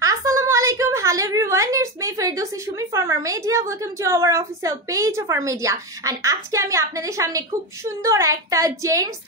Assalamualaikum, hello everyone, it's me Firdausi Shumi from our media. Welcome to our official page of our media. And আজকে আমি আপনাদের সামনে খুব সুন্দর একটা জেন্টস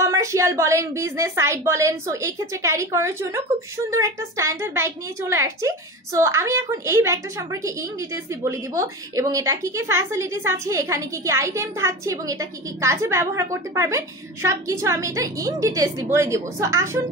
কমার্শিয়াল বলেন বিজনেস সাইট বলেন সো এই ক্ষেত্রে ক্যারি করার জন্য খুব সুন্দর একটা স্ট্যান্ডার্ড ব্যাগ নিয়ে চলে আসছি। সো আমি এখন এই ব্যাগটা সম্পর্কে ইন ডিটেইলসলি বলে দিব এবং এটা কি কি ফ্যাসিলিটিস আছে, এখানে কি কি আইটেম থাকছে এবং এটা কি কি কাজে ব্যবহার করতে পারবেন সবকিছু আমি এটা ইন ডিটেইলসলি বলে দিব। সো আসুন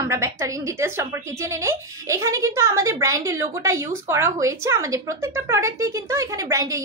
আমরা ব্যাগটার ইন ডিটেইলস সম্পর্কে জেনে নেই। এখানে কিন্তু আমাদের ব্র্যান্ডের লোগোটা ইউজ করা হয়েছে, আমাদের প্রত্যেকটা প্রোডাক্টেই কিন্তু এখানে ব্র্যান্ডের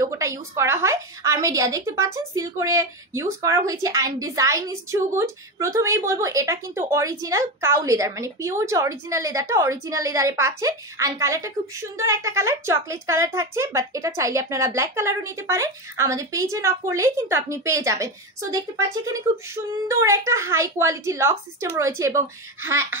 লোগোটা ইউজ করা হয়। আর মিডিয়া দেখতে পাচ্ছেন সিল করে ইউজ করা হয়েছে and design is too good. প্রথমেই বলবো এটা কিন্তু অরিজিনাল কাউ লেদার, মানে পিওর যে অরিজিনাল লেদারটা অরিজিনাল লেদারে পাচ্ছেন। এন্ড কালারটা খুব সুন্দর একটা কালার, চকলেট কালার থাকছে, বাট এটা চাইলে আপনারা ব্ল্যাক কালারও নিতে পারেন। আমাদের পেজে নক করলেই কিন্তু আপনি পেয়ে যাবেন। সো দেখতে পাচ্ছি এখানে খুব সুন্দর একটা হাই কোয়ালিটি লক সিস্টেম রয়েছে এবং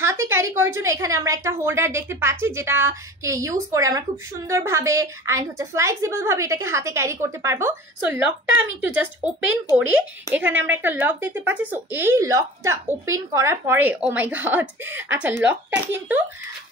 হাতে ক্যারি করার জন্য এখানে আমরা একটা হোল্ডার দেখতে পাচ্ছি যেটাকে ইউজ করে আমরা খুব সুন্দরভাবে অ্যান্ড হচ্ছে ফ্লেক্সিবল ভাবে এটাকে হাতে ক্যারি করতে পারবো। সো লকটা আমি একটু জাস্ট ওপেন করি, এখানে আমরা একটা লক দেখতে পাচ্ছি। সো এই লকটা ওপেন করার পরে ও মাই গড, আচ্ছা লকটা কিন্তু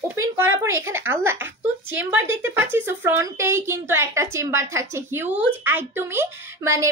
ওপেন করার পরে এখানে আল্লাহ এত চেম্বার দেখতে পাচ্ছি। সো ফ্রন্টেই কিন্তু একটা চেম্বার থাকছে হিউজ, একদমই মানে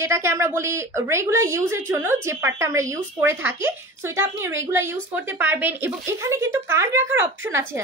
যেটাকে আমরা বলি রেগুলার ইউজের জন্য যে পার্টটা আমরা ইউজ করে থাকি। সো এটা আপনি রেগুলার ইউজ করতে পারবেন এবং এখানে কিন্তু কার্ড রাখার অপশন আছে।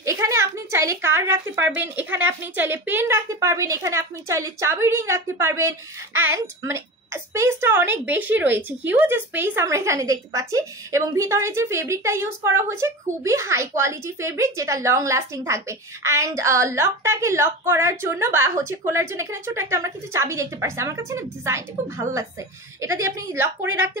এখানে আপনি চাইলে কার্ড রাখতে পারবেন, এখানে আপনি চাইলে পেন রাখতে পারবেন, এখানে আপনি চাইলে চাবি রিং রাখতে পারবেন। অ্যান্ড মানে স্পেসটা অনেক বেশি রয়েছে, হিউজ স্পেস আমরা এখানে দেখতে পাচ্ছি। এবং ভিতরে যে ফেব্রিকটা ইউজ করা হয়েছে খুবই হাই কোয়ালিটি ফেব্রিক যেটা লং লাস্টিং থাকবে। অ্যান্ড লকটাকে লক করার জন্য বা হচ্ছে খোলার জন্য এখানে ছোট একটা আমরা কিন্তু চাবি দেখতে পাচ্ছি। আমার কাছে না ডিজাইনটা খুব ভালো লাগছে, এটা দিয়ে আপনি লক করে রাখতে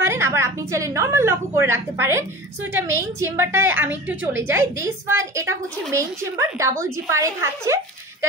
পারেন, আবার আপনি চাইলে নর্মাল লকও করে রাখতে পারেন। সো এটা মেইন চেম্বারটায় আমি একটু চলে যাই। দিস ওয়ান এটা হচ্ছে মেইন চেম্বার, ডাবল জিপারে থাকছে।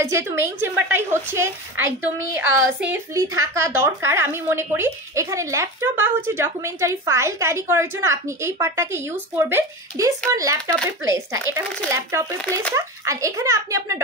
যেহেতু মেইন চেম্বারটাই হচ্ছে একদমই সেফলি থাকা দরকার, আমি মনে করি এখানে ল্যাপটপ বা হচ্ছে ডকুমেন্টারি ফাইল ক্যারি করার জন্য আপনি এই পার্টটাকে ইউজ করবেন। দিস ওয়ান ল্যাপটপের প্লেসটা, এটা হচ্ছে ল্যাপটপের প্লেসটা। আর এখানে আপনি আপনার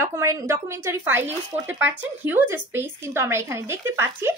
ডকুমেন্টারি ফাইল ইউজ করতে পারছেন, হিউজ স্পেস কিন্তু আমরা এখানে দেখতে পাচ্ছি।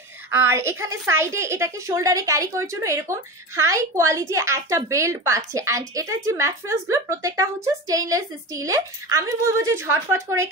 আর এখানে সাইডে এটাকে শোল্ডারে ক্যারি করার জন্য এরকম হাই কোয়ালিটি একটা বেল্ট পাচ্ছে। অ্যান্ড এটার যে ম্যাটেরিয়ালসগুলো প্রত্যেকটা হচ্ছে স্টেইনলেস স্টিলের। আমি বলবো যে ঝটপট করে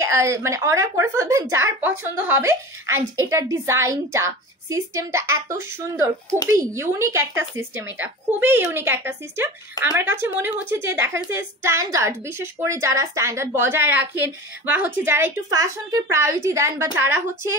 মানে অর্ডার করে ফেলবেন যার পছন্দ হবে। অ্যান্ড এটার ডিজাইনটা সিস্টেমটা এত সুন্দর, খুবই ইউনিক একটা সিস্টেম, এটা খুবই ইউনিক একটা সিস্টেম। আমার কাছে মনে হচ্ছে যে দেখা যাচ্ছে স্ট্যান্ডার্ড, বিশেষ করে যারা স্ট্যান্ডার্ড বজায় রাখেন বা হচ্ছে যারা একটু ফ্যাশনকে প্রায়োরিটি দেন বা যারা হচ্ছে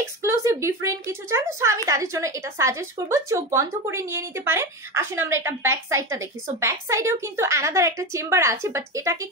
এক্সক্লুসিভ ডিফারেন্ট কিছু চান, সো আমি তাদের জন্য এটা সাজেস্ট করবো, চোখ বন্ধ করে নিয়ে নিতে পারেন। আসলে আমরা এটা ব্যাক সাইডটা দেখি। সো ব্যাক সাইডেও কিন্তু অ্যানাদার একটা চেম্বার আছে, বাট এটাকে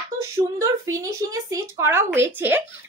এত সুন্দর ফিনিশিং এ সেট করা হয়েছে,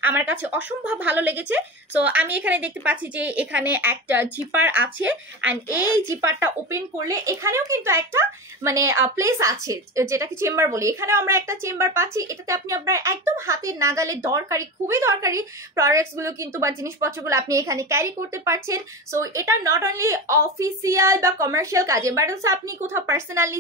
আমার কাছে অসম্ভব ভালো লেগেছে। সো আমি এখানে দেখতে পাচ্ছি যে এখানে একটা জিপার আছে এন্ড এই জিপারটা ওপেন করলে এখানেও কিন্তু একটা মানে প্লেস আছে যেটাকে চেম্বার বলি। এখানেও আমরা একটা চেম্বার পাচ্ছি, এটাতে আপনি আপনার একদম হাতের নাগালে দরকারি, খুবই দরকারি প্রোডাক্টস গুলো কিন্তু বা জিনিসপত্রগুলো আপনি এখানে ক্যারি করতে পারছেন। সো এটা নট অনলি অফিসিয়াল বা কমার্শিয়াল কাজে, বাট হচ্ছে আপনি কোথাও পার্সোনালি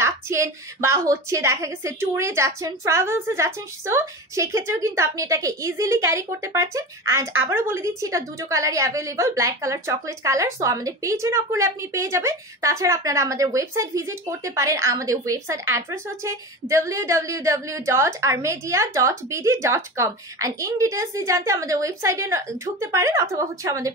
যাচ্ছেন বা হচ্ছে দেখা গেছে ট্যুরে যাচ্ছেন, ট্রাভেলসে যাচ্ছেন, সো সেক্ষেত্রেও কিন্তু আপনি এটাকে ইজিলি ক্যারি করতে পারছেন। অ্যান্ড আবারও বলে দিচ্ছি এটা দুটো কালারই available, black colour, chocolate colour. So আমাদের পেজে নক করলে আপনি পেয়ে যাবেন। তাছাড়া আপনারা আমাদের ওয়েবসাইট ভিজিট করতে পারেন, আমাদের ওয়েবসাইট অ্যাড্রেস হচ্ছে www.armedia.bd.com। অ্যান্ড ইন ডিটেলস জানতে আমাদের ওয়েবসাইটে ঢুকতে পারেন অথবা হচ্ছে আমাদের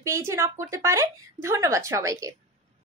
পেজে নক করতে পারেন। ধন্যবাদ সবাইকে।